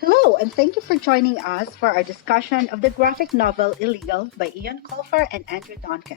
Hello, and thank you for joining us for our discussion of the graphic novel Illegal by Ian Colfer and Andrew Duncan,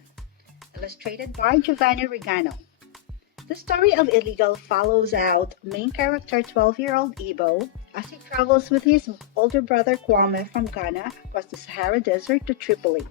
illustrated by Giovanni Regano. The story of Illegal follows out main character 12-year-old Ebo as he travels with his older brother Kwame from Ghana across the Sahara Desert to Tripoli,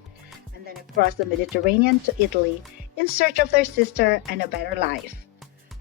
and then across the Mediterranean to Italy in search of their sister and a better life.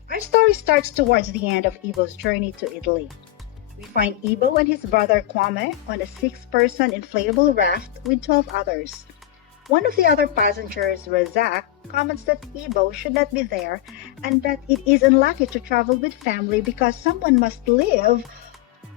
Our story starts towards the end of Ebo's journey to Italy. We find Ebo and his brother Kwame on a six-person inflatable raft with 12 others. One of the other passengers, Razak, comments that Ebo should not be there and that it is unlucky to travel with family because someone must live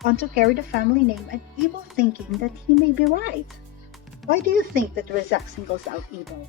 on to carry the family name, and Ebo thinking that he may be right. Why do you think that Razak singles out Ebo?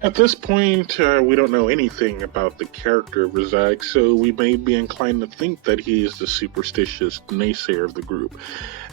At this point, we don't know anything about the character of Razak, so we may be inclined to think that he is the superstitious naysayer of the group,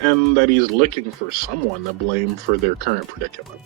and that he's looking for someone to blame for their current predicament.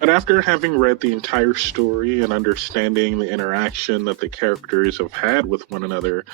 But after having read the entire story and understanding the interaction that the characters have had with one another,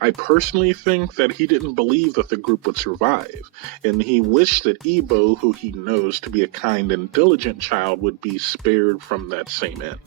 I personally think that he didn't believe that the group would survive, and he wished that Ebo, who he knows to be a kind and diligent child, would be spared from that same end.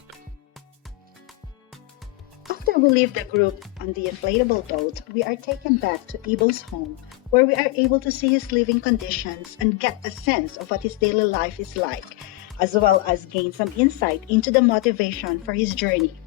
After we leave the group on the inflatable boat, we are taken back to Ebo's home, where we are able to see his living conditions and get a sense of what his daily life is like, as well as gain some insight into the motivation for his journey,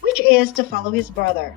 which is to follow his brother.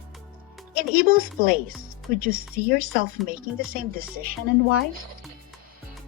In Ebo's place, could you see yourself making the same decision, and why?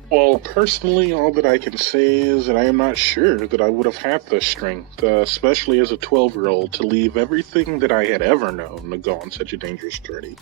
Well, personally, all that I can say is that I am not sure that I would have had the strength, especially as a 12-year-old, to leave everything that I had ever known to go on such a dangerous journey.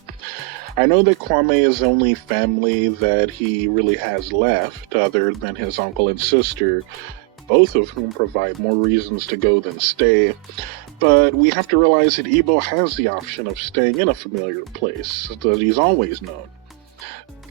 I know that Kwame is the only family that he really has left, other than his uncle and sister, both of whom provide more reasons to go than stay, but we have to realize that Ebo has the option of staying in a familiar place that he's always known.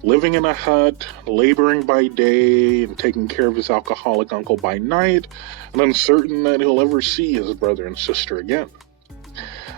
Living in a hut, laboring by day, and taking care of his alcoholic uncle by night, and uncertain that he'll ever see his brother and sister again.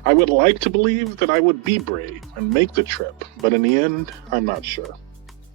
I would like to believe that I would be brave and make the trip, but in the end, I'm not sure.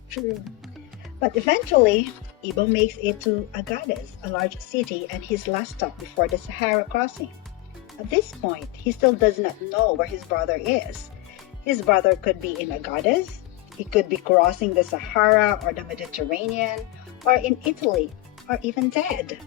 True. But eventually, Ebo makes it to Agadez, a large city, and his last stop before the Sahara crossing. At this point, he still does not know where his brother is. His brother could be in Agadez, he could be crossing the Sahara or the Mediterranean, or in Italy, or even dead.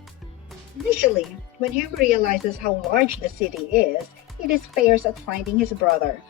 Initially, when he realizes how large the city is, he despairs at finding his brother,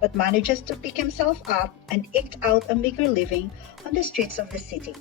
but manages to pick himself up and eke out a meager living on the streets of the city.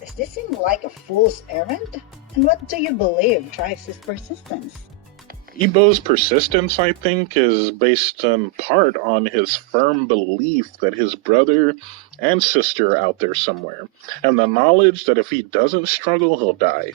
Does this seem like a fool's errand? And what do you believe drives his persistence? Ebo's persistence, I think, is based in part on his firm belief that his brother and sister are out there somewhere, and the knowledge that if he doesn't struggle, he'll die.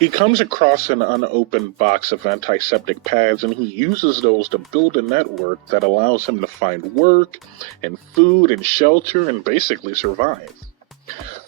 He comes across an unopened box of antiseptic pads, and he uses those to build a network that allows him to find work and food and shelter and basically survive.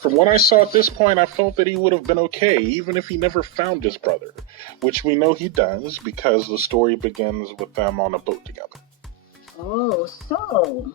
From what I saw at this point, I felt that he would have been okay, even if he never found his brother, which we know he does because the story begins with them on a boat together. Oh, so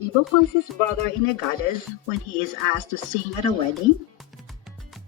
Ebo finds his brother in Agadez when he is asked to sing at a wedding.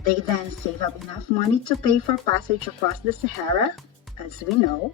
They then save up enough money to pay for passage across the Sahara. As we know,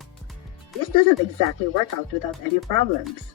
this doesn't exactly work out without any problems.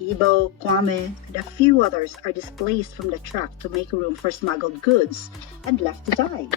Ebo, Kwame, and a few others are displaced from the truck to make room for smuggled goods and left to die.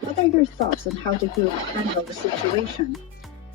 What are your thoughts on how the group handled the situation?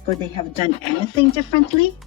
Could they have done anything differently?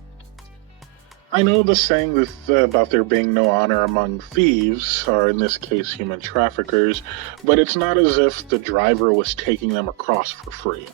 I know the saying about there being no honor among thieves, or in this case human traffickers, but it's not as if the driver was taking them across for free.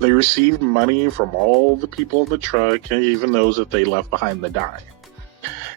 They received money from all the people in the truck, and even those that they left behind to die.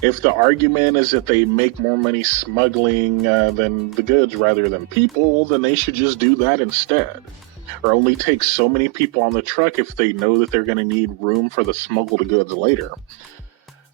If the argument is that they make more money smuggling than the goods rather than people, then they should just do that instead. Or only take so many people on the truck if they know that they're going to need room for the smuggled goods later.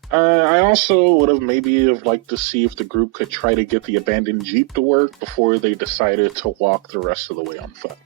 I also would have maybe liked to see if the group could try to get the abandoned Jeep to work before they decided to walk the rest of the way on foot.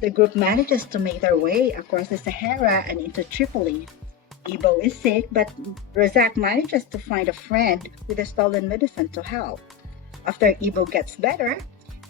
The group manages to make their way across the Sahara and into Tripoli. Ebo is sick, but Razak manages to find a friend with the stolen medicine to help. After Ebo gets better,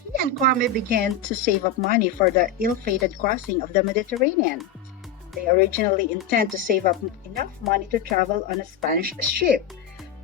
he and Kwame begin to save up money for the ill-fated crossing of the Mediterranean. They originally intend to save up enough money to travel on a Spanish ship,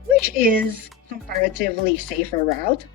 which is comparatively safer route,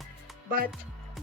but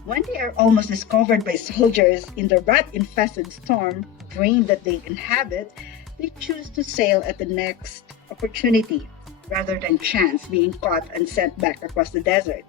when they are almost discovered by soldiers in the rat-infested storm drain that they inhabit, they choose to sail at the next opportunity rather than chance being caught and sent back across the desert.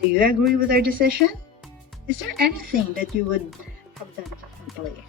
Do you agree with their decision? Is there anything that you would have done differently?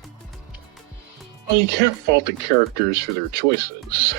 Well, you can't fault the characters for their choices,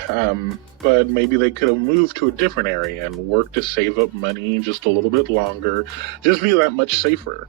but maybe they could have moved to a different area and worked to save up money just a little bit longer, just be that much safer.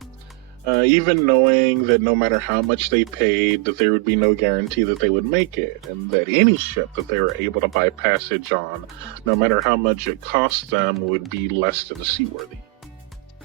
Even knowing that no matter how much they paid, that there would be no guarantee that they would make it, and that any ship that they were able to buy passage on, no matter how much it cost them, would be less than seaworthy.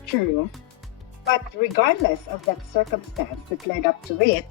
True. But regardless of that circumstance that led up to it,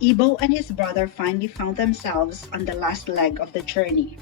Ebo and his brother finally found themselves on the last leg of the journey.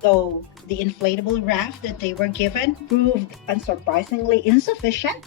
Though the inflatable raft that they were given proved unsurprisingly insufficient,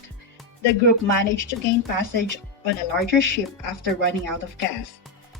the group managed to gain passage on a larger ship after running out of gas,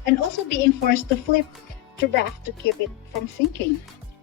and also being forced to flip the raft to keep it from sinking,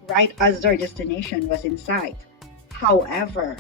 right as their destination was in sight. However,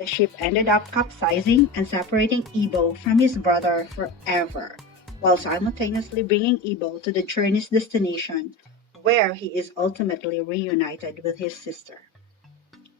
the ship ended up capsizing and separating Ebo from his brother forever, while simultaneously bringing Ebo to the journey's destination, where he is ultimately reunited with his sister.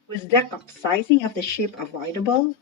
Was the capsizing of the ship avoidable,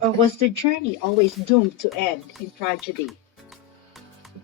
or was the journey always doomed to end in tragedy?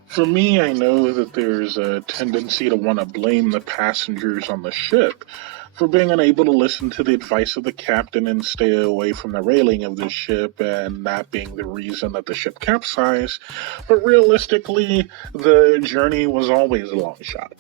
For me, I know that there's a tendency to want to blame the passengers on the ship for being unable to listen to the advice of the captain and stay away from the railing of the ship, and that being the reason that the ship capsized. But realistically, the journey was always a long shot.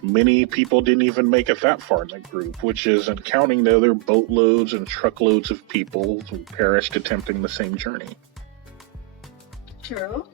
Many people didn't even make it that far in the group, which isn't counting the other boatloads and truckloads of people who perished attempting the same journey. True,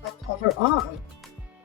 but overall,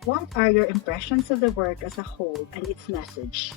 what are your impressions of the work as a whole and its message?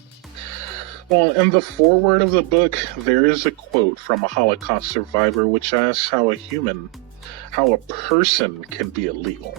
Well, in the foreword of the book, there is a quote from a Holocaust survivor which asks how a person can be illegal.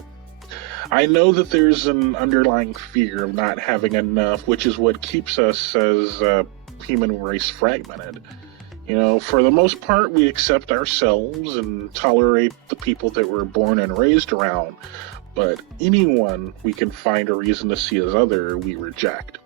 I know that there's an underlying fear of not having enough, which is what keeps us as a human race fragmented. For the most part, we accept ourselves and tolerate the people that we're born and raised around, but anyone we can find a reason to see as other, we reject.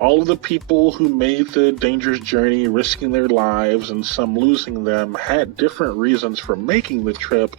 All of the people who made the dangerous journey, risking their lives and some losing them, had different reasons for making the trip,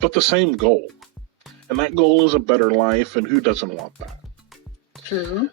but the same goal. And that goal is a better life, and who doesn't want that? True.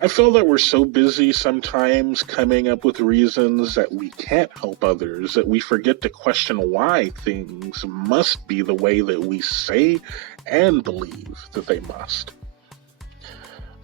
I feel that we're so busy sometimes coming up with reasons that we can't help others that we forget to question why things must be the way that we say and believe that they must.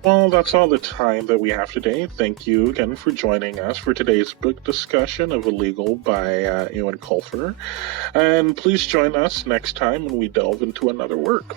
Well, that's all the time that we have today. Thank you again for joining us for today's book discussion of Illegal by Ebo and Kwame. And please join us next time when we delve into another work.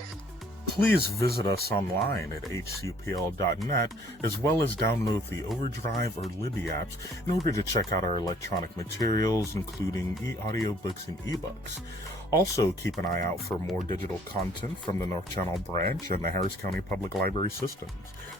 Please visit us online at hcpl.net, as well as download the Overdrive or Libby apps in order to check out our electronic materials, including e-audiobooks and ebooks. Also, keep an eye out for more digital content from the North Channel branch and the Harris County Public Library systems.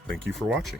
Thank you for watching.